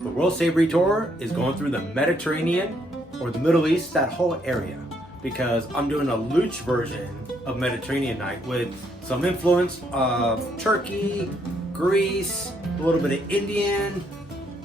The World Savory Tour is going through the Mediterranean or the Middle East, that whole area, because I'm doing a Looch version of Mediterranean night with some influence of Turkey, Greece, a little bit of Indian,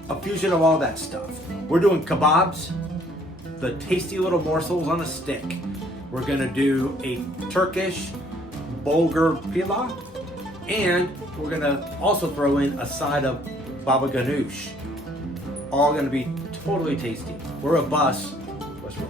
a fusion of all that stuff. We're doing kabobs, the tasty little morsels on a stick. We're gonna do a Turkish bulger pilaf, and we're gonna also throw in a side of baba ghanoush. All gonna be totally tasty. We're a bus. Let's roll.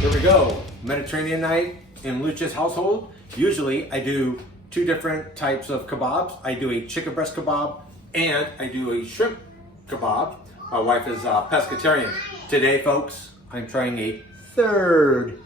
Here we go. Mediterranean night in Looch's household. Usually I do two different types of kebabs. I do a chicken breast kebab and I do a shrimp kebab. My wife is a pescatarian. Today, folks, I'm trying a third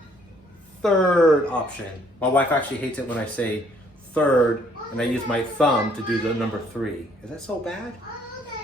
option. My wife actually hates it when I say third and I use my thumb to do the number 3. Is that so bad?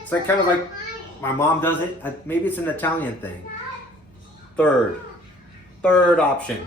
It's like kind of like my mom does it. Maybe it's an Italian thing. Third option.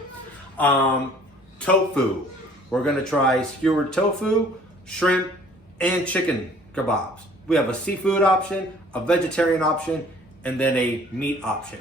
Tofu. We're gonna try skewered tofu, shrimp, and chicken kebabs. We have a seafood option, a vegetarian option, and then a meat option.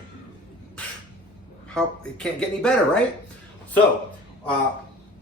It can't get any better, right? So,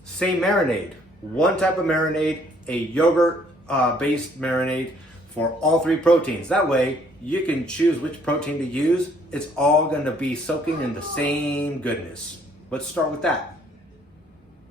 same marinade. One type of marinade, a yogurt-based marinade for all 3 proteins. That way, you can choose which protein to use. It's all gonna be soaking in the same goodness. Let's start with that.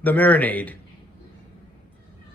The marinade.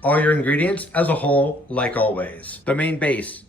All your ingredients as a whole, like always. The main base,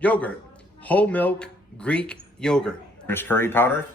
yogurt, whole milk Greek yogurt. There's curry powder.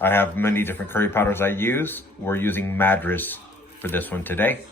I have many different curry powders I use. We're using Madras for this one today.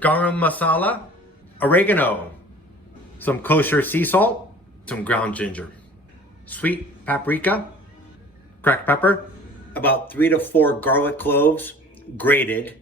Garam masala, oregano, some kosher sea salt, some ground ginger, sweet paprika, cracked pepper, about 3 to 4 garlic cloves, grated,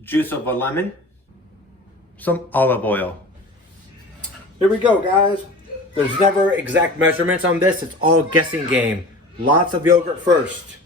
juice of a lemon, some olive oil. Here we go, guys. There's never exact measurements on this. It's all guessing game. Lots of yogurt first.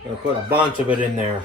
I'm gonna put a bunch of it in there.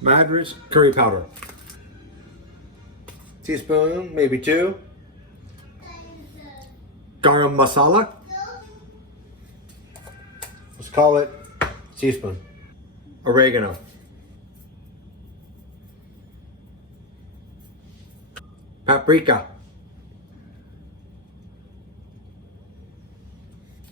Madras curry powder. Teaspoon, maybe 2. Garam masala. Let's call it teaspoon. Oregano. Paprika.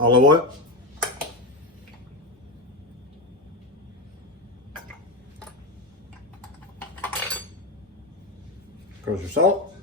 Olive oil. Kosher salt.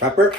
Pepper.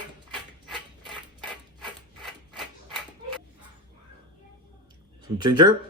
Some ginger.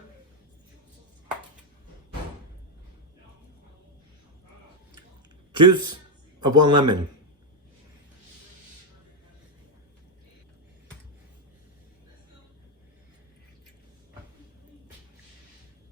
Juice of 1 lemon.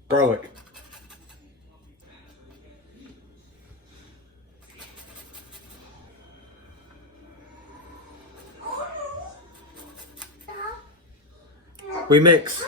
Garlic. We mix.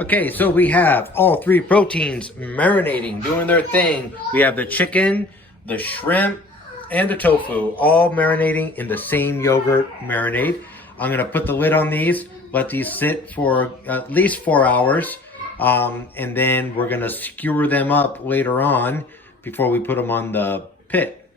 Okay, so we have all three proteins marinating, doing their thing. We have the chicken, the shrimp, and the tofu all marinating in the same yogurt marinade. I'm gonna put the lid on these, let these sit for at least 4 hours, and then we're gonna skewer them up later on before we put them on the pit.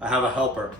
I have a helper.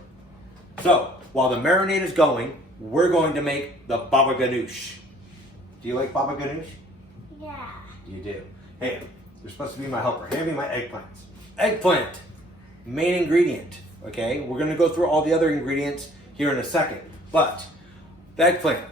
So, while the marinade is going, we're going to make the baba ghanoush. Do you like baba ghanoush? Yeah. You do. Hey, you're supposed to be my helper. Hand me my eggplants. Eggplant, main ingredient. Okay, we're gonna go through all the other ingredients here in a second. But the eggplant,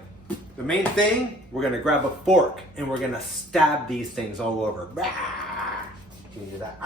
the main thing, we're gonna grab a fork and we're gonna stab these things all over. Can you do that?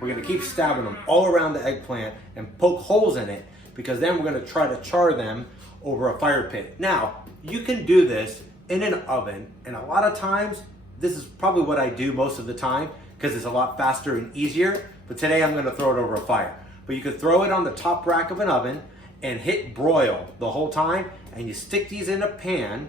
We're gonna keep stabbing them all around the eggplant and poke holes in it, because then we're gonna try to char them over a fire pit. Now, you can do this in an oven, and a lot of times, this is probably what I do most of the time, because it's a lot faster and easier, but today I'm gonna throw it over a fire. But you could throw it on the top rack of an oven and hit broil the whole time, and you stick these in a pan,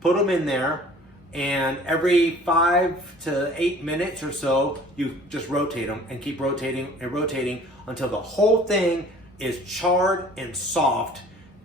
put them in there, and every 5 to 8 minutes or so, you just rotate them and keep rotating and rotating until the whole thing is charred and soft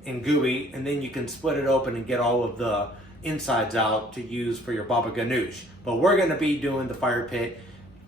and gooey, and then you can split it open and get all of the insides out to use for your baba ghanoush. But we're gonna be doing the fire pit.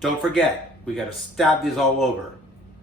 Don't forget, we gotta stab these all over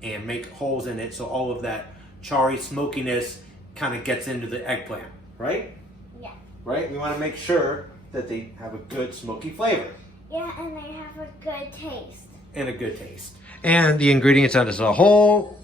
and make holes in it so all of that charry smokiness kind of gets into the eggplant, right? Yeah. Right? We wanna make sure that they have a good smoky flavor. Yeah, and they have a good taste. And a good taste. And the ingredients as a whole,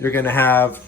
you're gonna have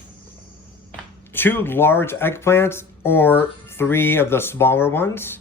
2 large eggplants or 3 of the smaller ones.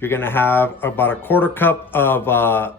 You're gonna have about 1/4 cup of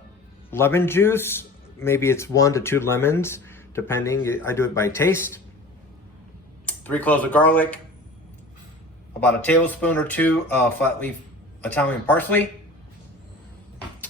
lemon juice. Maybe it's 1 to 2 lemons, depending. I do it by taste. 3 cloves of garlic. About a tablespoon or 2 of flat leaf Italian parsley.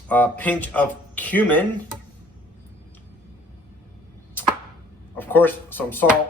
A pinch of cumin. Of course, some salt.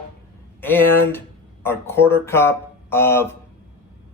And 1/4 cup of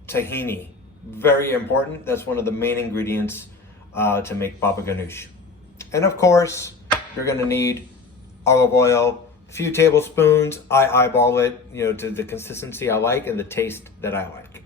tahini. Very important. That's one of the main ingredients to make baba ghanoush. And of course, you're gonna need olive oil, a few tablespoons. I eyeball it, to the consistency I like and the taste that I like.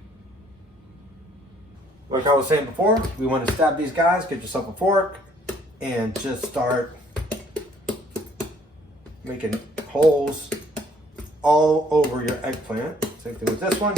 Like I was saying before, we want to stab these guys. Get yourself a fork and just start making holes all over your eggplant. Same thing with this one.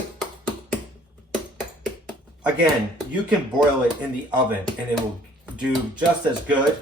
Again, you can broil it in the oven and it will do just as good.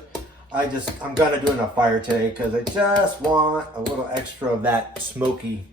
I'm gonna do it in a fire today because I just want a little extra of that smoky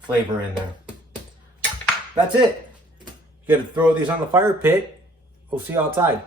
flavor in there. That's it. You gotta throw these on the fire pit. We'll see you outside.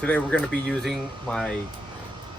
Today we're gonna be using my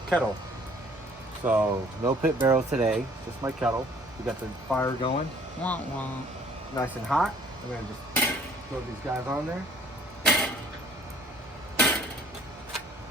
kettle. So no pit barrels today, just my kettle. We got the fire going. Wah, wah. Nice and hot. I'm gonna just throw these guys on there.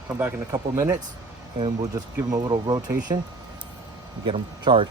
Come back in a couple minutes and we'll just give them a little rotation and get them charred.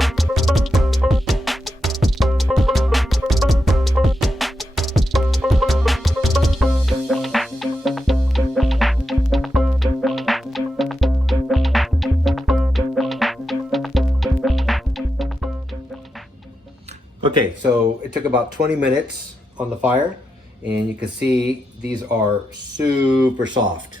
Okay, so it took about 20 minutes on the fire, and you can see these are super soft.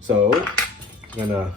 So I'm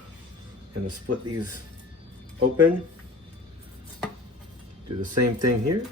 gonna split these open. Do the same thing here.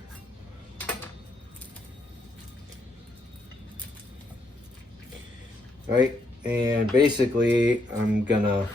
Right, and basically I'm gonna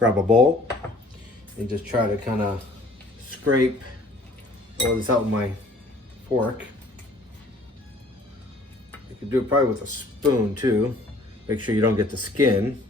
grab a bowl and just try to kind of scrape all this out with my fork. You can do it probably with a spoon too. Make sure you don't get the skin.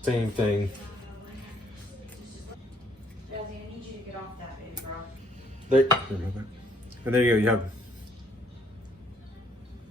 Same thing. Jazzy, I need you to get off that, baby girl. There, and there you go. You have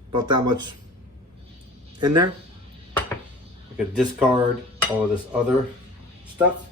about that much in there. You could discard all of this other stuff,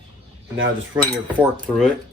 and now just run your fork through it.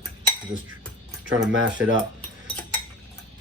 Just trying to mash it up.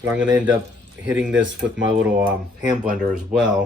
But I'm going to end up hitting this with my little hand blender as well.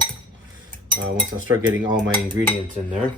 Once I start getting all my ingredients in there.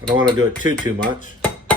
I don't want to do it too much. I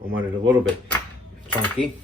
want it a little bit chunky.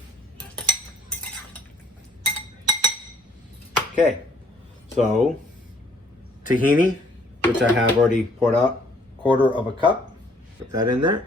Okay, so tahini, which I have already poured out, 1/4 cup. Put that in there.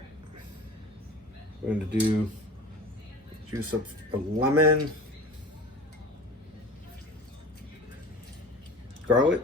We're going to do juice of a lemon, garlic,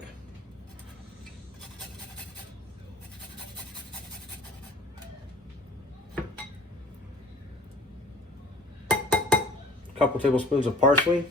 a couple tablespoons of parsley.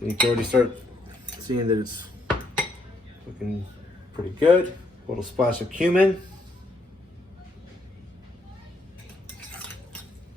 And you can already start seeing that it's looking pretty good. A little splash of cumin.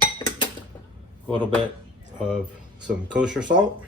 A little bit of some kosher salt.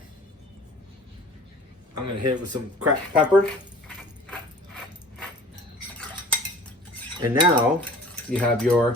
I'm gonna hit it with some cracked pepper. And now you have your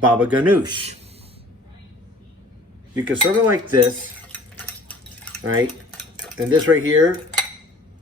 baba ghanoush. You can serve it like this, right? And this right here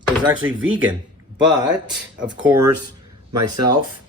is actually vegan, but of course, myself,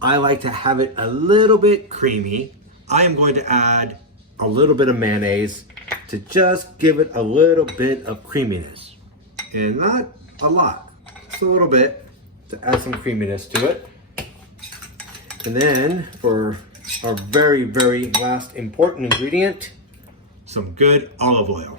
I like to have it a little bit creamy. I am going to add a little bit of mayonnaise to just give it a little bit of creaminess. And not a lot, just a little bit to add some creaminess to it. And then for our very, very last important ingredient, some good olive oil.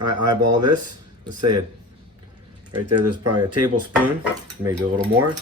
I eyeball this. Let's say it right there. There's probably a tablespoon, maybe a little more.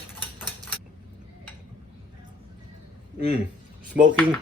Smoky,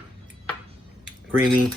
creamy.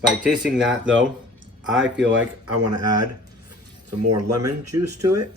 By tasting that though, I feel like I want to add some more lemon juice to it.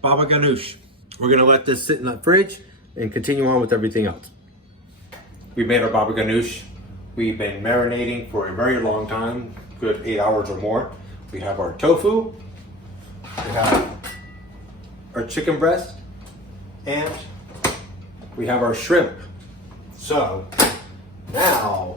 Baba ghanoush. We're gonna let this sit in the fridge and continue on with everything else. We made our baba ghanoush. We've been marinating for a very long time, good 8 hours or more. We have our tofu, we have our chicken breast, and we have our shrimp. So now,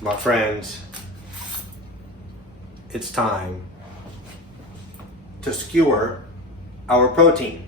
my friends, it's time to skewer our protein.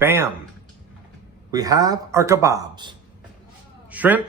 Bam! We have our kabobs. Shrimp,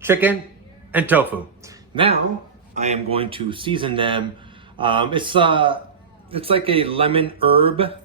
chicken, and tofu. Now, I am going to season them. It's like a lemon herb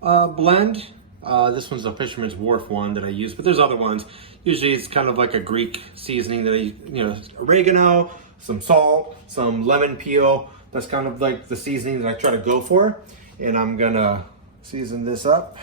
blend. This one's a Fisherman's Wharf one that I use, but there's other ones. Usually it's kind of like a Greek seasoning that oregano, some salt, some lemon peel. That's kind of like the seasoning that I try to go for. And I'm gonna season this up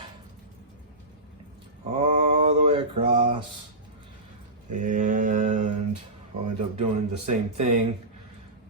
all the way across, and I'll end up doing the same thing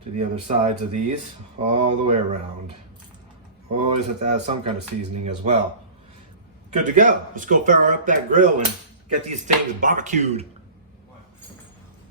to the other sides of these all the way around. Always have to add some kind of seasoning as well. Good to go. Let's go fire up that grill and get these things barbecued.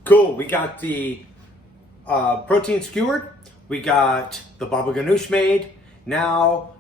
Cool, we got the protein skewered. We got the baba ganoush made. Now,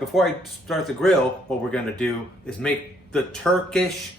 before I start the grill, what we're gonna do is make the Turkish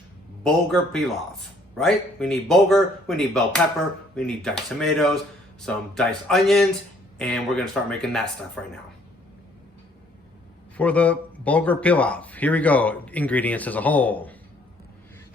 bulgur pilaf, right? We need bulgur, we need bell pepper, we need diced tomatoes, some diced onions, and we're gonna start making that stuff right now. For the bulgur pilaf, here we go. Ingredients as a whole.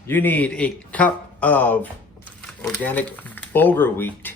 You need a cup of organic bulgur wheat.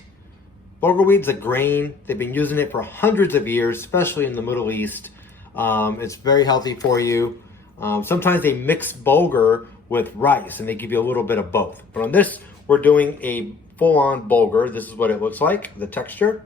Bulgur wheat's a grain. They've been using it for hundreds of years, especially in the Middle East. It's very healthy for you. Sometimes they mix bulgur with rice and they give you a little bit of both. But on this, we're doing a full-on bulgur. This is what it looks like, the texture.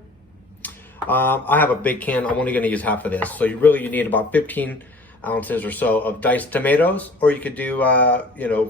I have a big can. I'm only going to use half of this. So you need about 15 ounces or so of diced tomatoes, or you could do,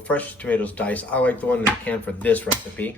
fresh tomatoes diced. I like the one in the can for this recipe.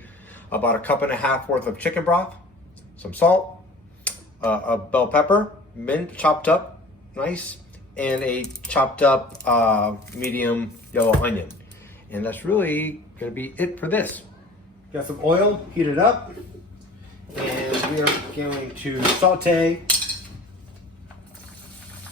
About a cup and a half worth of chicken broth, some salt, a bell pepper, mint chopped up, nice, and a chopped up medium yellow onion. And that's really going to be it for this. Got some oil, heat it up, and we are going to saute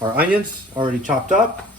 our onions already chopped up.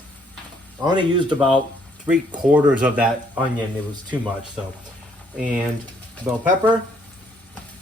I only used about 3/4 of that onion. It was too much, so. And bell pepper.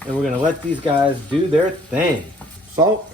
And we're gonna let these guys do their thing. Salt.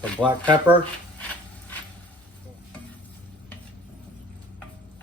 Some black pepper.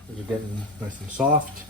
These are getting nice and soft.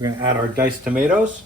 We're gonna add our diced tomatoes.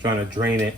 Trying to drain it.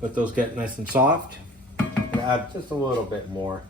Let those get nice and soft. And add just a little bit more.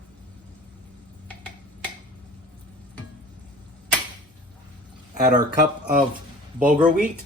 Add our cup of bulgur wheat.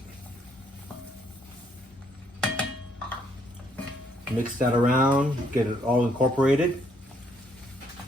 Mix that around, get it all incorporated.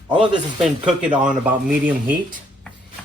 All of this has been cooked on about medium heat,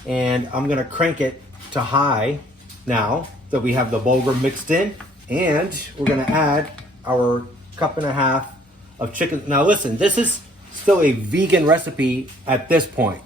and I'm gonna crank it to high now that we have the bulgur mixed in, and we're gonna add our cup and a half of chicken. Now listen, this is still a vegan recipe at this point,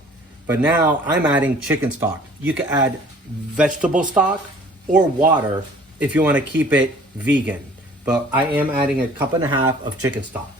but now I'm adding chicken stock. You can add vegetable stock or water if you want to keep it vegan, but I am adding a cup and a half of chicken stock.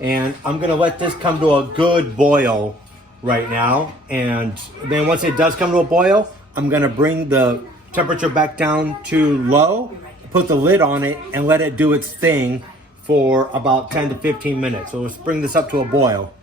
And I'm gonna let this come to a good boil right now, and then once it does come to a boil, I'm gonna bring the temperature back down to low, put the lid on it, and let it do its thing for about 10 to 15 minutes. So let's bring this up to a boil.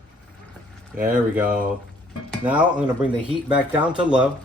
There we go. Now I'm gonna bring the heat back down to low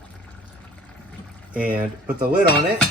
and put the lid on it.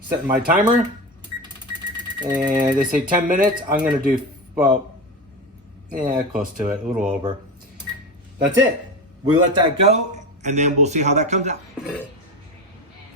Set my timer, and they say 10 minutes. I'm gonna do, well, yeah, close to it, a little over. That's it. We let that go, and then we'll see how that comes out.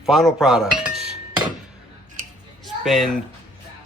Final product. It's been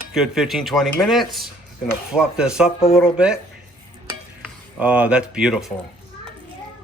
a good 15-20 minutes. Gonna fluff this up a little bit. Oh, that's beautiful.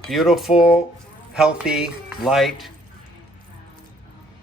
Beautiful, healthy, light.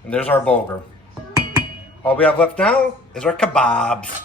And there's our bulgur. All we have left now is our kabobs.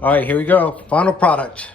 All right, here we go. Final product.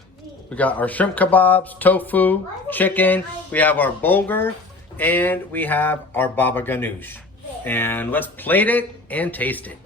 We got our shrimp kebabs, tofu, chicken. We have our bulgur, and we have our baba ganoush. And let's plate it and taste it.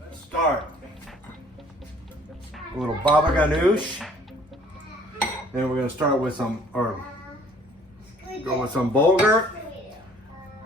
Let's start. A little baba ganoush. Then we're gonna start with some, or go with some bulgur.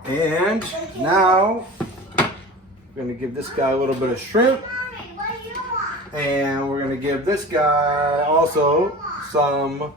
And now we're gonna give this guy a little bit of shrimp. And we're gonna give this guy also some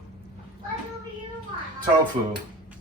tofu.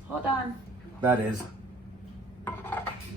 Hold on. That is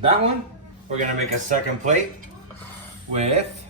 that one. We're gonna make a second plate with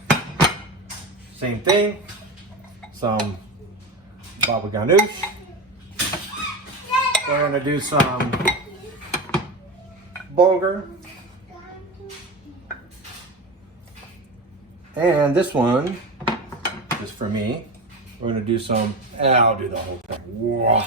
same thing, some baba ghanoush. We're gonna do some bulger. And this one, just for me, we're gonna do some, I'll do the whole thing. Whoa.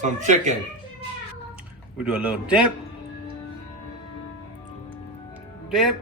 Some chicken. We do a little dip. Dip.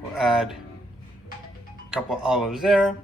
We'll add a couple olives there,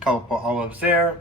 couple olives there.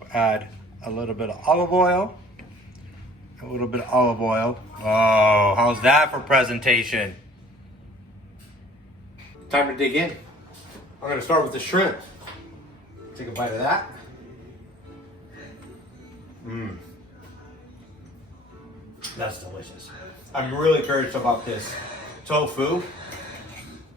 We'll add a little bit of olive oil. A little bit of olive oil. Oh, how's that for presentation? Time to dig in. I'm gonna start with the shrimp. Take a bite of that. Mmm. That's delicious. I'm really curious about this tofu.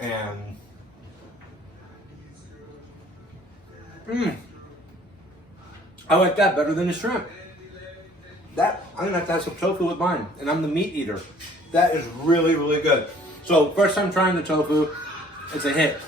And I like that better than the shrimp. That I'm gonna have to have some tofu with mine, and I'm the meat eater. That is really, really good. So first time trying the tofu, it's a hit.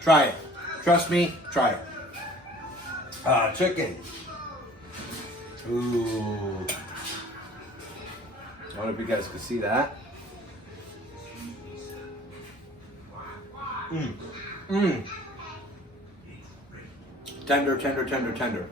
Try it. Trust me, try it. Chicken. Ooh. I wonder if you guys can see that. Tender, tender, tender, tender.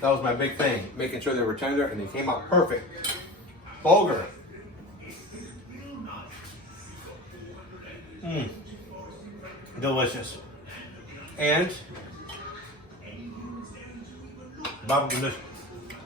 That was my big thing, making sure they were tender, and they came out perfect. Bulgur. Delicious. And baba ganoush.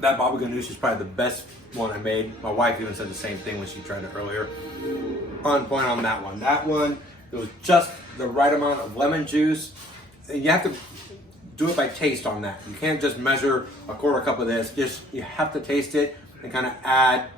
That baba ganoush is probably the best one I made. My wife even said the same thing when she tried it earlier. On point on that one. That one, it was just the right amount of lemon juice. And you have to do it by taste on that. You can't just measure a quarter cup of this. Just you have to taste it and kind of add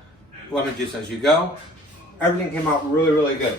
lemon juice as you go. Everything came out really, really good.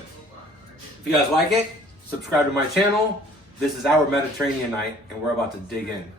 If you guys like it, subscribe to my channel. This is our Mediterranean night, and we're about to dig in.